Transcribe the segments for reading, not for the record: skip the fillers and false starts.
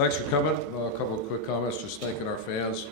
Thanks for coming. A couple of quick comments, just thanking our fans.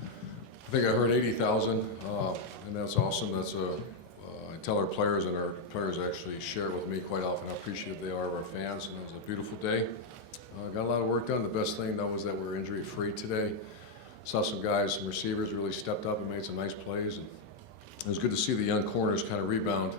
I think I heard 80,000, and that's awesome. I tell our players, and our players actually share with me quite often how appreciative they are of our fans, and it was a beautiful day. Got a lot of work done. The best thing, though, was that we were injury-free today. Saw some guys, some receivers really stepped up and made some nice plays. And it was good to see the young corners kind of rebound.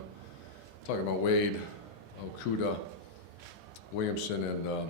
Talking about Wade, Okuda, Williamson, and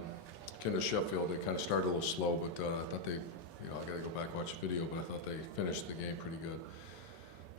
Kendall Sheffield. They kind of started a little slow, but I thought they, I got to go back and watch the video, but I thought they finished the game pretty good.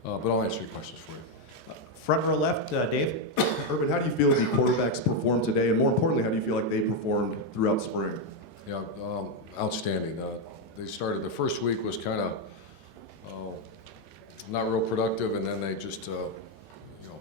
But I'll answer your questions for you. Front row left, Dave. Urban, how do you feel the quarterbacks performed today, and more importantly, how do you feel like they performed throughout spring? Yeah, outstanding. They started, the first week was kind of not real productive, and then they just,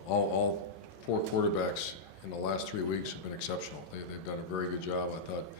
all four quarterbacks in the last 3 weeks have been exceptional. They've done a very good job. I thought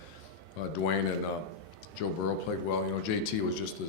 Dwayne and Joe Burrow played well. JT was just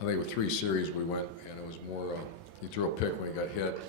I think with 3 series we went, and it was more, he threw a pick when he got hit.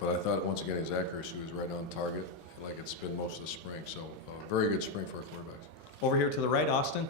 But I thought, once again, his accuracy was right on target, like it's been most of the spring. So, very good spring for our quarterbacks. Over here to the right, Austin.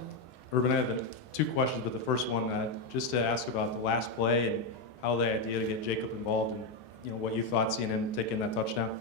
Urban, I have 2 questions, but the first one, just to ask about the last play and how the idea to get Jacob involved and what you thought seeing him taking that touchdown.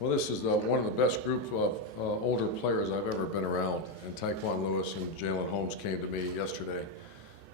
Well, this is one of the best group of older players I've ever been around. And Tyquan Lewis and Jalen Holmes came to me yesterday,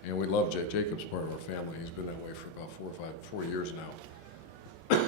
and we love Jake. Jacob's part of our family. He's been that way for about 4 years now.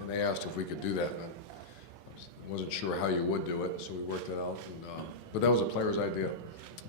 And they asked if we could do that, and I wasn't sure how you would do it, so we worked it out. And, but that was a player's idea,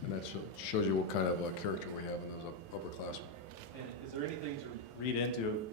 and that shows you what kind of character we have in those upperclassmen. And is there anything to read into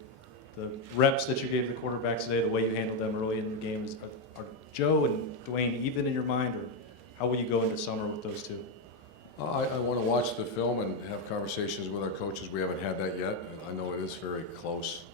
the reps that you gave the quarterbacks today, the way you handled them early in the game? Are Joe and Dwayne even in your mind, or how will you go into summer with those two? I want to watch the film and have conversations with our coaches. We haven't had that yet, and I know it is very close.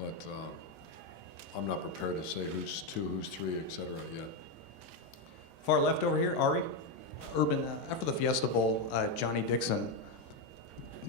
But I'm not prepared to say who's 2, who's 3, etc. yet. Far left over here, Ari. Urban, after the Fiesta Bowl, Johnny Dixon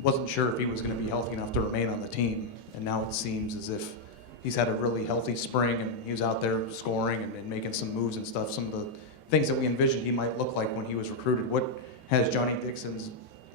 wasn't sure if he was going to be healthy enough to remain on the team, and now it seems as if he's had a really healthy spring, and he was out there scoring and making some moves and stuff, some of the things that we envisioned he might look like when he was recruited. What has Johnny Dixon's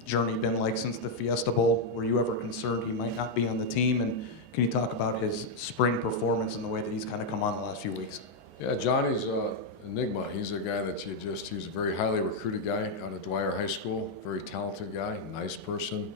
journey been like since the Fiesta Bowl? Were you ever concerned he might not be on the team? And can you talk about his spring performance and the way that he's kind of come on the last few weeks? Yeah, Johnny's an enigma. He's a guy that he's a very highly recruited guy out of Dwyer High School, very talented guy, nice person.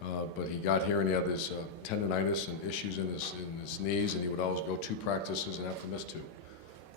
But he got here and he had this tendonitis and issues in his knees, and he would always go 2 practices and have to miss 2.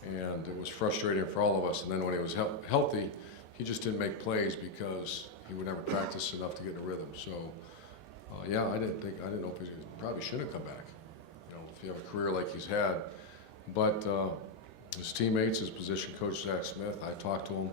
And it was frustrating for all of us. And then when he was healthy, he just didn't make plays because he would never practice enough to get in a rhythm. So, yeah, I didn't know if he probably shouldn't come back. If you have a career like he's had. But his teammates, his position coach Zach Smith, I talked to him,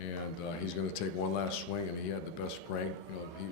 and he's going to take one last swing, and he had the best spring.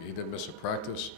He didn't miss a practice.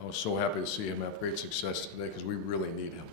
I was so happy to see him have great success today because we really need him.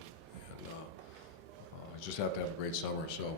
And just have to have a great summer. So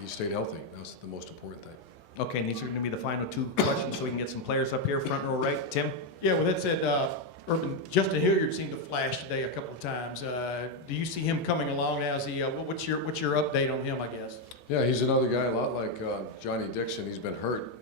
he stayed healthy. That's the most important thing. Okay, and these are going to be the final 2 questions so we can get some players up here, front row right. Tim? Yeah, with that said, Urban, Justin Hilliard seemed to flash today a couple of times. Do you see him coming along now? Is he, what's your update on him, I guess? Yeah, he's another guy, a lot like Johnny Dixon. He's been hurt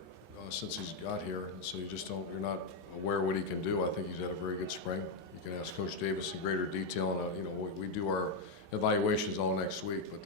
since he's got here, and so you're not aware what he can do. I think he's had a very good spring. You can ask Coach Davis in greater detail, and we do our evaluations all next week, but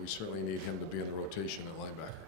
we certainly need him to be in the rotation at linebacker.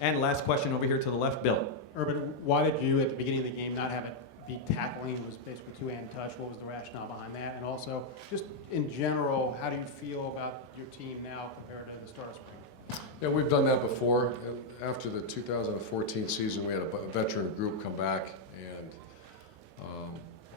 And last question over here to the left, Bill. Urban, why did you, at the beginning of the game, not have it be tackling? It was basically 2-hand touch. What was the rationale behind that? And also, just in general, how do you feel about your team now compared to the start of spring? Yeah, we've done that before. After the 2014 season, we had a veteran group come back, and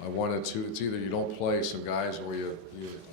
I wanted to, it's either you don't play some guys or you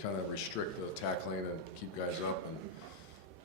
kind of restrict the tackling and keep guys up.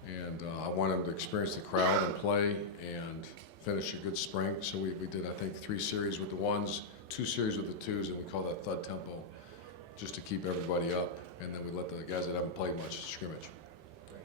And I want them to experience the crowd and play and finish a good spring. So we did, I think, 3 series with the 1s, 2 series with the 2s, and we call that thud tempo, just to keep everybody up. And then we let the guys that haven't played much scrimmage.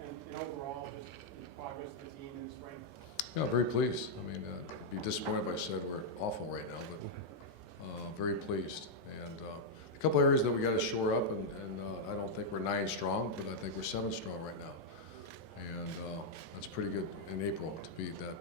And overall, just the progress of the team in the spring? Yeah, very pleased. I mean, I'd be disappointed if I said we're awful right now, but very pleased. And a couple areas that we got to shore up, and I don't think we're 9 strong, but I think we're 7 strong right now. And that's pretty good in April to be that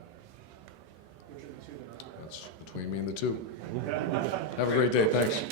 That's between me and the two. Have a great day. Thanks.